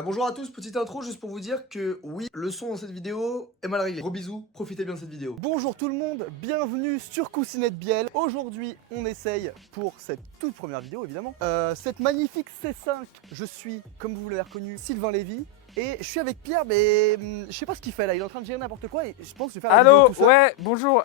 Bonjour à tous, petite intro juste pour vous dire que oui, le son dans cette vidéo est mal réglé. Gros bisous, profitez bien de cette vidéo. Bonjour tout le monde, bienvenue sur Coussinette Biel. Aujourd'hui, on essaye pour cette toute première vidéo évidemment, cette magnifique C5. Je suis, comme vous l'avez reconnu, Sylvain Lévy. Et je suis avec Pierre, mais je sais pas ce qu'il fait là, il est en train de gérer n'importe quoi et je pense que je vais faire la vidéo Allô, tout seul. ouais, bonjour,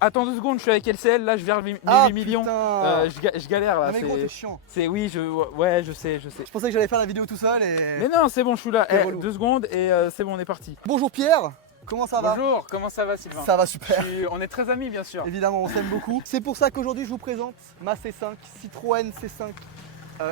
attends 2 secondes, je suis avec LCL, là je viens mes 8 millions. Putain. Je galère là, Non mais gros, t'es chiant. oui, ouais, je sais. Je pensais que j'allais faire la vidéo tout seul et... Mais non, c'est bon, je suis là, T'es relou. 2 secondes et c'est bon, on est parti. Bonjour Pierre, comment ça va? Bonjour, comment ça va Sylvain? Ça va super. On est très amis bien sûr. Évidemment, on s'aime beaucoup. C'est pour ça qu'aujourd'hui je vous présente ma C5, Citroën C5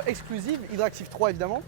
exclusive, Hydractive 3 évidemment.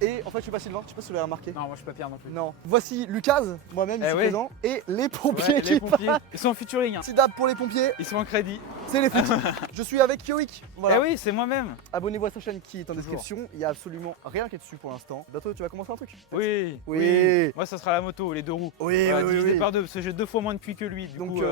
Et en fait, je suis pas Sylvain, je sais pas si vous l'avez remarqué. Non, moi je suis pas Pierre non plus. Non. Voici Lucas, moi-même ici oui. présent, et les pompiers Ouais, qui les pompiers, passent. ils sont en featuring, hein. Petit dab pour les pompiers, Ils sont en crédit. c'est les flics. Je suis avec Yoic. Voilà. Eh oui, c'est moi-même. Abonnez-vous à sa chaîne qui est en Toujours. description. Il y a absolument rien qui est dessus pour l'instant. Bientôt, tu vas commencer un truc. Oui, Oui. Moi ça sera la moto, les 2 roues. Oui, Voilà, oui, divisé oui. par 2, parce que j'ai 2 fois moins de QI que lui. Du Donc, coup,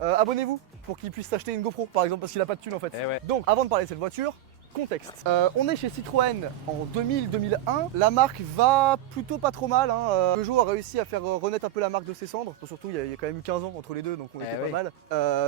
abonnez-vous pour qu'il puisse s'acheter une GoPro, par exemple, parce qu'il a pas de thune en fait. eh ouais. Donc, avant de parler de cette voiture, contexte. On est chez Citroën en 2000-2001. La marque va plutôt pas trop mal. Hein. Peugeot a réussi à faire renaître un peu la marque de ses cendres. Surtout, il y a quand même eu 15 ans entre les deux, donc on était pas Oui. mal.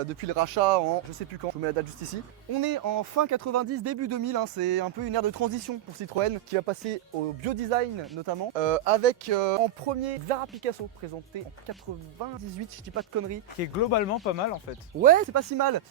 Depuis le rachat en je sais plus quand, je vous mets la date juste ici. On est en fin 90, début 2000. Hein. C'est un peu une ère de transition pour Citroën qui va passer au biodesign notamment. Avec en premier Xara Picasso présenté en 98, je dis pas de conneries. Qui est globalement pas mal en fait. Ouais, c'est pas si mal.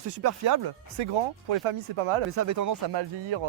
C'est super fiable, c'est grand, pour les familles c'est pas mal, mais ça avait tendance à mal vieillir.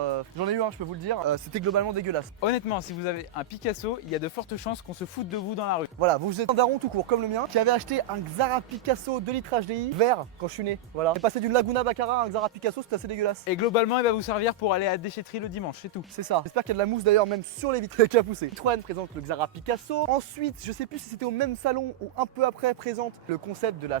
J'en ai eu un, je peux vous le dire. C'était globalement dégueulasse. Honnêtement, si vous avez un Picasso, il y a de fortes chances qu'on se foute de vous dans la rue. Voilà, vous êtes un daron tout court comme le mien, qui avait acheté un Xara Picasso 2 litres HDI vert quand je suis né. Voilà. J'ai passé d'une Laguna Baccara à un Xara Picasso, c'était assez dégueulasse. Et globalement, il va vous servir pour aller à la déchetterie le dimanche, c'est tout. C'est ça. J'espère qu'il y a de la mousse d'ailleurs même sur les vitres qui a poussé. Citroën présente le Xara Picasso. Ensuite, je sais plus si c'était au même salon ou un peu après présente le concept de la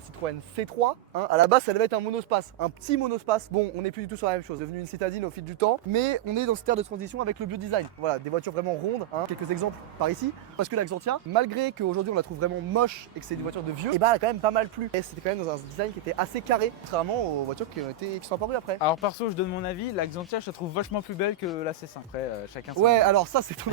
Citroën C3. Hein, à la base, ça devait être un monospace, un petit monospace. Bon, on n'est plus du tout sur la même chose. C'est devenu une citadine au fil du temps, mais on est dans cette ère de transition avec le biodesign. Voilà, des voitures vraiment rondes. Hein. Quelques exemples par ici. Parce que la Xantia, malgré qu'aujourd'hui on la trouve vraiment moche et que c'est une voiture de vieux, et bah elle a quand même pas mal plu. Et c'était quand même dans un design qui était assez carré, contrairement aux voitures qui sont apparues après. Alors perso, je donne mon avis, la Xantia, je la trouve vachement plus belle que la C5. Après, chacun son Ouais, avis. alors ça c'est ton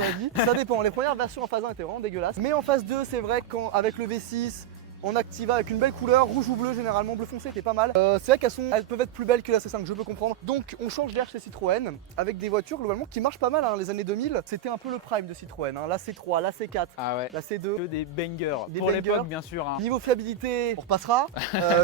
avis, ça dépend. Les premières versions en phase 1 étaient vraiment dégueulasses, mais en phase 2, c'est vrai qu'avec le V6, on Activa avec une belle couleur, rouge ou bleu généralement, bleu foncé c'est pas mal. C'est vrai elles peuvent être plus belles que la C5, je peux comprendre. Donc on change d'air chez Citroën avec des voitures globalement qui marchent pas mal. Hein. Les années 2000, c'était un peu le prime de Citroën. Hein. La C3, la C4, Ah ouais. la C2. Que des bangers. Des Pour bangers. l'époque, bien sûr. Hein. Niveau fiabilité, on repassera,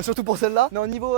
surtout pour celle-là. Non, niveau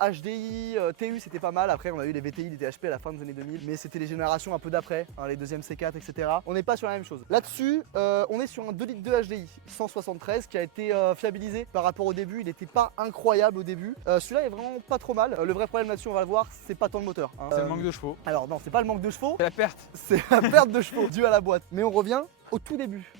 HDI, TU, c'était pas mal. Après, on a eu les VTI, les THP à la fin des années 2000, mais c'était les générations un peu d'après, hein, les deuxièmes C4, etc. On n'est pas sur la même chose. Là-dessus, on est sur un 2 litres de HDI 173 qui a été fiabilisé par rapport au début. Il n'était pas incroyable au début. Celui-là est vraiment pas trop mal. Le vrai problème là-dessus, on va le voir, c'est pas tant le moteur. Hein. C'est le manque de chevaux. Alors, non, c'est pas le manque de chevaux, C'est la perte. c'est la perte de chevaux due à la boîte. Mais on revient au tout début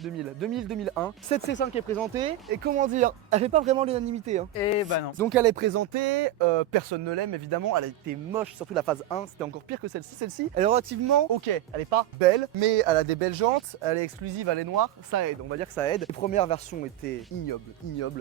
2000-2001. Cette C5 est présentée et comment dire, elle fait pas vraiment l'unanimité. Hein. Et bah non. Donc elle est présentée, personne ne l'aime évidemment, elle a été moche, surtout la phase 1, c'était encore pire que celle-ci. Celle-ci, elle est relativement ok, elle est pas belle, mais elle a des belles jantes, elle est exclusive, elle est noire, ça aide, on va dire que ça aide. Les premières versions étaient ignobles.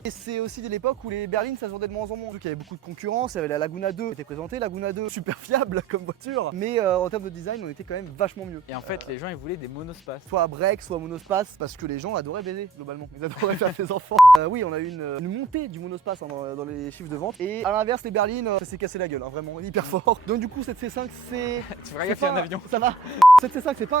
Et c'est aussi de l'époque où les berlines ça se vendait de moins en moins. Donc il y avait beaucoup de concurrence, il y avait la Laguna 2 qui était présentée, Laguna 2 super fiable comme voiture, mais en termes de design on était quand même vachement mieux. Et en fait, les gens, ils voulaient des monospaces. Soit à break, soit monospace, parce que les gens adoraient baiser globalement. Ils adoraient faire des enfants. Oui, on a eu une montée du monospace hein, dans les chiffres de vente. Et à l'inverse, les berlines, ça s'est cassé la gueule, hein, vraiment hyper fort. Donc du coup, cette C5, c'est. Tu feras gaffe, il y a un avion. Ça va. Cette C5, c'est pas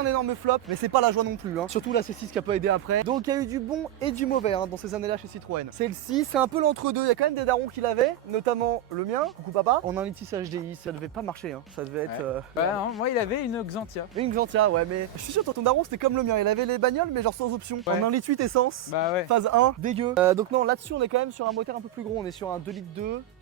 un énorme flop, mais c'est pas la joie non plus. Hein. Surtout la C6 qui a pas aidé après. Donc il y a eu du bon et du mauvais hein, dans ces années-là chez Citroën. Celle-ci, c'est un peu l'entre-deux. Il y a quand même des darons qui l'avaient, notamment le mien, coucou papa. En un litis HDI, ça devait pas marcher. Hein. Ça devait être. Bah non, moi, il avait une Xantia. Une Xantia, ouais, mais je suis sûr que ton daron c'était comme le mien. Il avait les bagnoles, mais genre sans option. Ouais. En 1 litre 8 essence. Bah ouais. Phase 1, dégueu. Donc non, là-dessus on est quand même sur un moteur un peu plus gros, on est sur un 2 litres 2,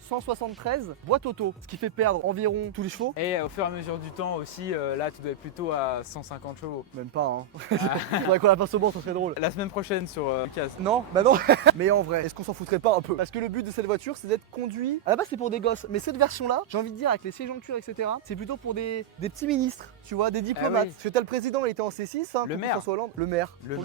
173, boîte auto, ce qui fait perdre environ tous les chevaux. Et au fur et à mesure du temps aussi, là, tu dois être plutôt à 150 chevaux. Même pas, hein. Ah. Faudrait qu'on la passe au banc, ça serait drôle. La semaine prochaine sur Lucas. Non, bah non. Mais en vrai, est-ce qu'on s'en foutrait pas un peu? Parce que le but de cette voiture, c'est d'être conduit. À la base, c'est pour des gosses, mais cette version-là, j'ai envie de dire, avec les sièges en cuir, etc., c'est plutôt pour des petits ministres, tu vois, des diplomates. oui. Parce que t'as le président, il était en C6, hein, Le pour maire. François Hollande. Le maire. Le pour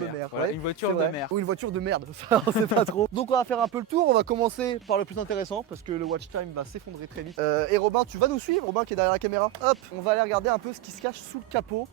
maire. ouais. Une voiture C'est de vrai. maire. Ou une voiture de merde, ça on sait pas trop. Donc on va faire un peu le tour, on va commencer par le plus intéressant parce que le watch time va s'effondrer très vite. Et Robin, tu vas nous suivre, Robin qui est derrière la caméra. Hop, on va aller regarder un peu ce qui se cache sous le capot.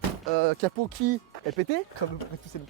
Capot qui Elle pétait comme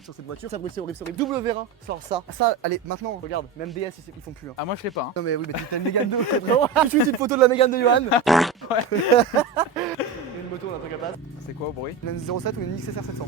sur cette voiture, ça brûle, c'est horrible, c'est horrible. Double vérin, sort ça. Ça, allez, maintenant, regarde, même DS ils font plus. Hein. Ah, moi je l'ai pas. Hein. Non mais oui, mais t'as une Mégane 2, frérot. Tout de suite une photo de la Mégane de Johan. Une moto, on a un truc à place. C'est quoi au bruit? Une 07 ou une XSR 700.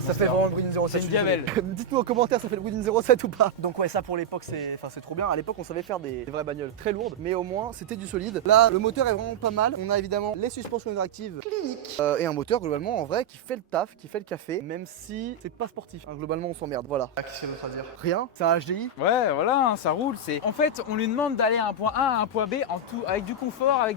Ça fait vraiment le bruit d'une 07. C'est une gamelle. Dites-nous en commentaire, ça fait le bruit d'une 07 ou pas. Donc ouais, ça pour l'époque c'est trop bien. À l'époque on savait faire des vraies bagnoles très lourdes, mais au moins c'était du solide. Là le moteur est vraiment pas mal. On a évidemment les suspensions interactives cliniques et un moteur globalement en vrai qui fait le taf, qui fait le café, même si c'est pas sportif. Hein, globalement on s'emmerde. Voilà. Qu'est-ce qu'il y a d'autre à dire? Rien. C'est un HDI. Ouais, voilà, hein, ça roule. En fait, on lui demande d'aller à un point A à un point B en tout, avec du confort, avec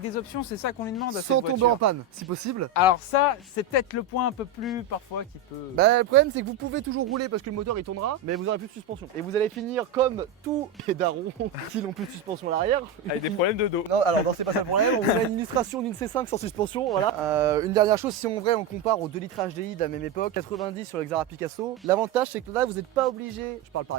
des options. C'est ça qu'on lui demande à Sans cette tomber voiture. en panne, si possible. Alors ça, c'est peut-être le point un peu plus parfois qui peut. Bah le problème c'est que vous pouvez toujours rouler parce que le moteur il tournera, mais vous aurez plus de suspension. Et vous allez finir comme tous les darons qui n'ont plus de suspension à l'arrière. Avec des problèmes de dos. Non, alors non, c'est pas ça le problème. On a une illustration d'une C5 sans suspension, voilà. Une dernière chose, si en vrai on compare aux 2 litres HDI de la même époque, 90 sur le Xara Picasso, l'avantage c'est que là vous n'êtes pas obligé, je parle par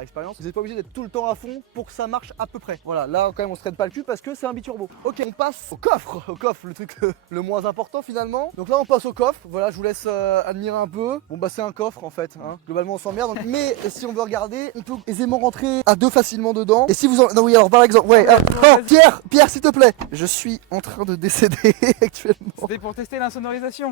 expérience, vous n'êtes pas obligé d'être tout le temps à fond pour que ça marche à peu près. Voilà, là quand même on se traîne pas le cul parce que c'est un biturbo. Ok, on passe au coffre, le truc le moins important finalement. Donc là on passe au coffre, voilà, je vous laisse admirer un peu. Bon bah c'est un coffre en fait, hein. Globalement on s'emmerde. Mais si on veut regarder, on peut aisément rentrer à 2 facilement dedans. Et si vous en... Non oui alors par exemple, ouais, oh, Pierre s'il te plaît, je suis en train de décéder actuellement. C'était pour tester l'insonorisation.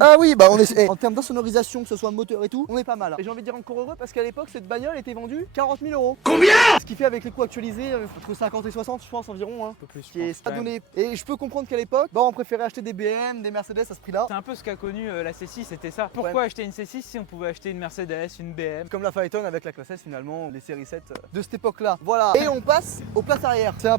Ah oui, bah on est en termes d'insonorisation, que ce soit moteur et tout, on est pas mal. Et j'ai envie de dire encore heureux parce qu'à l'époque cette bagnole était vendue 40 000 €. Combien? Ce qui fait avec les coûts actualisés entre 50 et 60 je pense environ, hein. Un peu plus, Qui est pas donné. Et je peux comprendre qu'à l'époque, bah on préférait acheter des BM, des Mercedes à ce prix-là. C'est un peu ce qu'a connu la C6, c'était ça. Pourquoi acheter une C6 si on pouvait acheter une Mercedes, une BM? Comme la Phaeton avec la classe S finalement, les séries 7 de cette époque-là. Voilà. Et on passe aux places arrière. C'est un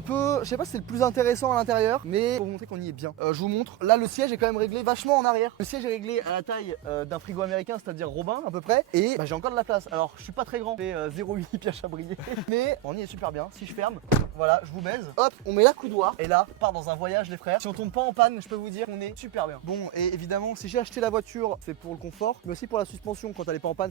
peu, je sais pas si c'est le plus intéressant à l'intérieur, mais pour vous montrer qu'on y est bien. Je vous montre. Là le siège est quand même réglé vachement en arrière. Le siège est réglé à la taille d'un frigo américain, c'est-à-dire Robin à peu près. Et bah, j'ai encore de la place. Alors je suis pas très grand, c'est 0,8 Pierre Chabrier, mais on y est super bien. Si je ferme, voilà, je vous baise. Hop, on met la coudoir et là, on part dans un voyage les frères. Si on tombe pas en panne, je peux vous dire qu'on est super bien. Bon, et évidemment, si j'ai acheté la voiture, c'est pour le confort, mais aussi pour la suspension. Quand elle est pas en panne,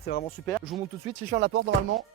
c'est vraiment super. Je vous montre tout de suite. Si je ferme la porte, normalement.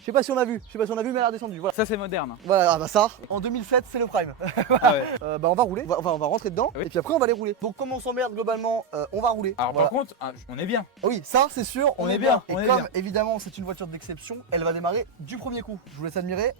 Je sais pas si on a vu, mais elle a redescendu. Voilà. Ça c'est moderne. Voilà, ah bah ça, en 2007 c'est le prime. Ah ouais. Bah on va rouler, on va rentrer dedans Oui. et puis après on va les rouler. Donc comme on s'emmerde globalement, on va rouler. Alors Voilà. par contre, on est bien. Oui, ça c'est sûr, on On est est bien. bien, on Et est comme bien. évidemment c'est une voiture d'exception, elle va démarrer du premier coup. Je vous laisse admirer.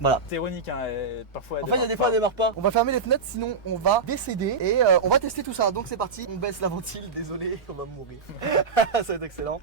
Voilà. C'est ironique, hein, parfois. Enfin, il y a des fois, elle démarre pas. On va fermer les fenêtres, sinon on va décéder et on va tester tout ça. Donc c'est parti. On baisse la ventile, désolé, on va mourir. Ça va être excellent.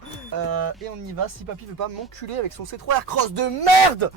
Et on y va. Si papy veut pas m'enculer avec son C3 Aircross de merde.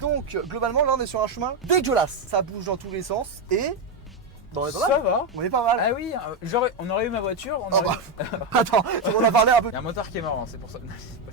Donc globalement, là on est sur un chemin dégueulasse. Ça bouge dans tous les sens et. Bon, on est pas mal. Ça va. On est pas mal. Ah oui, on aurait eu ma voiture. Oh bah. Attends, on a parlé un peu. Il y a un moteur qui est marrant, c'est pour ça.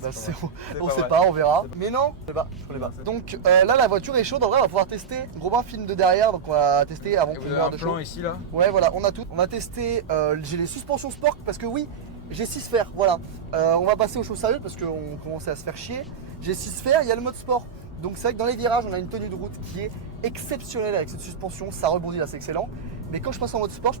Bah, C'est pas vrai. on pas sait vrai. pas, on verra. Mais non, je connais pas. Donc là la voiture est chaude, en vrai on va pouvoir tester. Robin filme de derrière, donc on va tester avant Et qu'on vous avez meure un de plan chaud. ici là. Ouais voilà, on a tout. On va tester, j'ai les suspensions sport parce que oui, j'ai 6 sphères, voilà. On va passer aux choses sérieuses parce qu'on commençait à se faire chier. J'ai 6 sphères, il y a le mode sport. Donc c'est vrai que dans les virages, on a une tenue de route qui est exceptionnelle avec cette suspension, ça rebondit là, c'est excellent. Mais quand je passe en mode sport, je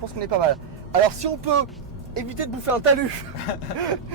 pense qu'on est pas mal. Alors si on peut éviter de bouffer un talus,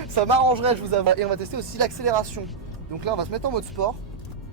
ça m'arrangerait, je vous avoue. Et on va tester aussi l'accélération. Donc là, on va se mettre en mode sport.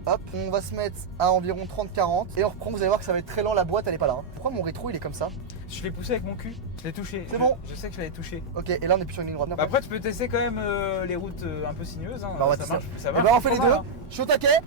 Hop, on va se mettre à environ 30-40 et on reprend, vous allez voir que ça va être très lent, la boîte elle est pas là. Hein. Pourquoi mon rétro il est comme ça? Je l'ai poussé avec mon cul, je l'ai touché. C'est bon. Je sais que je l'avais touché. Ok, et là on est plus sur une ligne droite. Bah après tu peux tester quand même les routes un peu sinueuses. Hein. Bah, on va ça tester. marche, ça Et marche. bah on fait les pas deux. mal, hein. Je suis au taquet.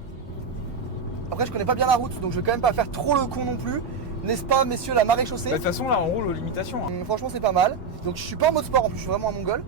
Après je connais pas bien la route, donc je vais quand même pas faire trop le con non plus. N'est-ce pas messieurs la marée chaussée? Bah, de toute façon là on roule aux limitations. Hein. Franchement c'est pas mal. Donc je suis pas en mode sport en plus, je suis vraiment un mongol.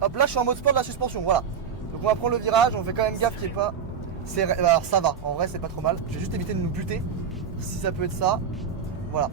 Hop là je suis en mode sport de la suspension, voilà. Donc on va prendre le virage, on fait quand même gaffe qu'il n'y ait pas. Alors ça va, en vrai c'est pas trop mal. Je vais juste éviter de nous buter. Si ça peut être ça. Voilà.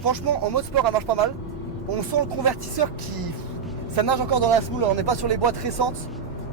Franchement en mode sport elle marche pas mal. On sent le convertisseur qui. Ça nage encore dans la semoule, on n'est pas sur les boîtes récentes.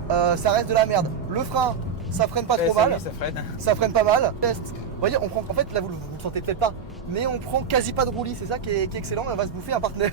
Ça reste de la merde. Le frein, ça freine pas trop ça, mal. oui, ça freine. Ça freine pas mal. Test. Vous voyez, on prend. En fait là vous le sentez peut-être pas. Mais on prend quasi pas de roulis, c'est ça qui est excellent et on va se bouffer un partenaire.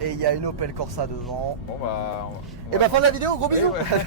Et il y a une Opel Corsa devant. Bon bah. Et bah fin de la vidéo, gros Ouais, bisous. ouais.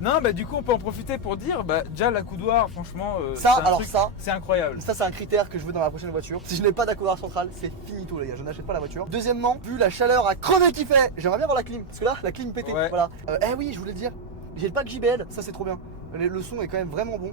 Non bah du coup on peut en profiter pour dire bah déjà la coudoir franchement Ça, c'est un alors truc- ça. c'est incroyable. Ça c'est un critère que je veux dans ma prochaine voiture. Si je n'ai pas d'accoudoir central, c'est finito les gars, je n'achète pas la voiture. Deuxièmement, vu la chaleur à crever qu'il fait, j'aimerais bien avoir la clim. Parce que là, la clim pétait. Ouais. Voilà. Eh oui, je voulais le dire, j'ai le pack JBL, ça c'est trop bien. Le son est quand même vraiment bon.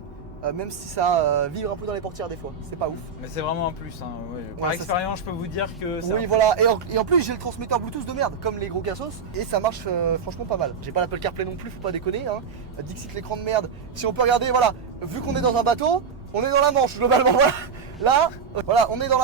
même si ça vibre un peu dans les portières des fois, c'est pas ouf. Mais c'est vraiment un plus. Hein. Ouais. Par Ouais, expérience, je peux vous dire que c'est Oui voilà, et en plus j'ai le transmetteur Bluetooth de merde, comme les gros cassos, et ça marche franchement pas mal. J'ai pas l'Apple CarPlay non plus, faut pas déconner, hein. Dixit l'écran de merde. Si on peut regarder, voilà, vu qu'on est dans un bateau, on est dans la Manche globalement, voilà. Là, voilà, on est dans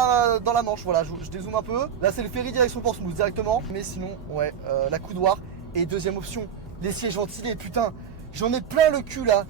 la Manche, voilà, je dézoome un peu. Là c'est le ferry direction Portsmouth directement, mais sinon, ouais, la coudoir. Et deuxième option, les sièges ventilés, putain, j'en ai plein le cul là.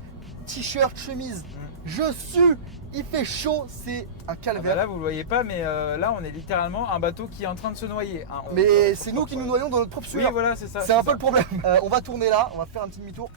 T-shirt, chemise, je sue, il fait chaud, c'est un calvaire. Là vous le voyez pas, mais là on est littéralement un bateau qui est en train de se noyer. Hein. Mais c'est nous qui nous noyons dans notre propre Oui sueur. voilà, c'est ça. C'est un peu le problème. On va tourner là, on va faire un petit demi-tour.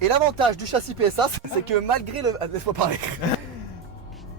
Et l'avantage du châssis PSA, c'est que malgré le... Laisse-moi parler.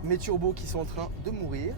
Mes turbos qui sont en train de mourir,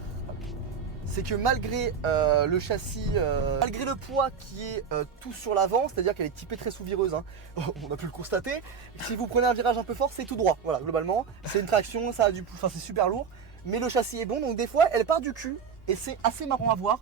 c'est que malgré le châssis, malgré le poids qui est tout sur l'avant, c'est-à-dire qu'elle est typée très sous-vireuse, hein, on a pu le constater, si vous prenez un virage un peu fort, c'est tout droit, voilà, globalement, c'est une traction, ça a du... enfin, c'est super lourd, mais le châssis est bon, donc des fois, elle part du cul, et c'est assez marrant à voir.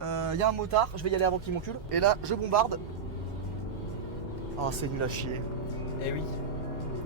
Il y a un motard, je vais y aller avant qu'il m'encule, et là, je bombarde. Oh, c'est nul à chier. Et oui.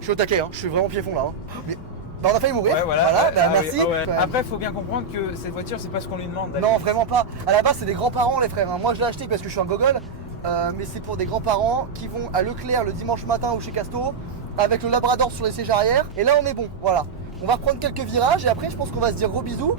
Je suis au taquet, hein, je suis vraiment pied-fond là. Hein. Mais... Bah, on a failli mourir. Ouais, voilà. Bah, merci. Oui, ouais. Après, il faut bien comprendre que cette voiture, c'est pas ce qu'on lui demande. Non, vraiment pas. À la base, c'est des grands-parents, les frères. Hein. Moi, je l'ai acheté parce que je suis un gogol. Mais c'est pour des grands-parents qui vont à Leclerc le dimanche matin ou chez Casto avec le Labrador sur les sièges arrière. Et là, on est bon. Voilà. On va reprendre quelques virages et après, je pense qu'on va se dire gros bisous.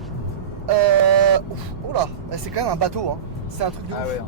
Oh là, c'est quand même un bateau. Hein. C'est un truc de ouf. Ouais.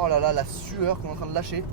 Oh là là, la sueur qu'on est en train de lâcher.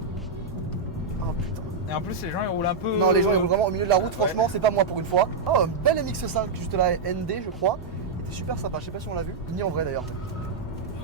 Oh putain. Et en plus, les gens ils roulent un peu. Non, les gens ils roulent vraiment au milieu de la route, franchement, Ouais. c'est pas moi pour une fois. Oh, un bel MX5 juste là, ND, je crois. Il était super sympa, je sais pas si on l'a vu. Ni en vrai d'ailleurs.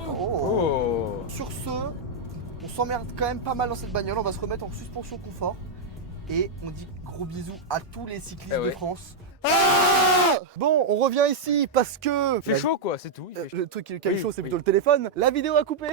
Oh. Sur ce, on s'emmerde quand même pas mal dans cette bagnole. On va se remettre en suspension confort. Et on dit gros bisous à tous les cyclistes de France. Ah bon, on revient ici parce que. Il fait chaud quoi, c'est tout. Il fait chaud. Le truc qui est chaud, c'est Oui. plutôt le téléphone. La vidéo a coupé.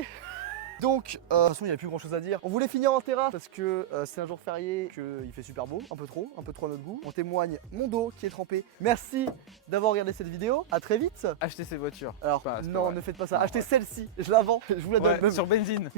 Donc, de toute façon, il n'y avait plus grand chose à dire. On voulait finir en terrasse parce que c'est un jour férié, qu'il fait super beau, un peu trop à notre goût. On témoigne mon dos qui est trempé. Merci d'avoir regardé cette vidéo. À très vite. Achetez cette voiture. Alors, C'est pas non, vrai. ne faites pas ça. Non, Achetez ouais. celle-ci. Je la vends. Je vous la donne Ouais, même. sur benzine.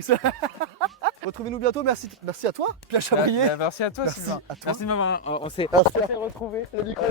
Retrouvez-nous bientôt. Merci à toi, Pierre Chabrier. Merci à toi, Merci Sylvain. à toi. Merci maman. On s'est retrouvés. Le micro,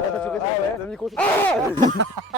le micro.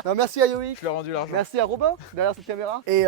Non, merci à Yoïc. Je lui ai rendu l'argent. Merci à Robin derrière cette caméra. Et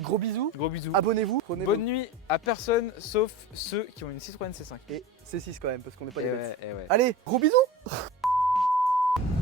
gros bisous. Gros bisous. Abonnez-vous. Bonne nuit à personne sauf ceux qui ont une Citroën C5. Et C6 quand même parce qu'on n'est pas Et des bêtes. ouais. Allez, gros bisous.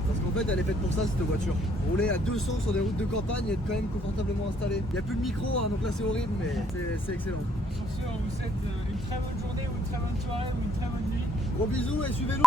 Parce qu'en fait, elle est faite pour ça, cette voiture. Rouler à 200 sur des routes de campagne et être quand même confortablement installé. Il n'y a plus de micro, hein, donc là c'est horrible, mais c'est excellent. Sur ce, on vous souhaite une très bonne journée ou une très bonne soirée ou une très bonne nuit. Gros bisous et suivez-nous.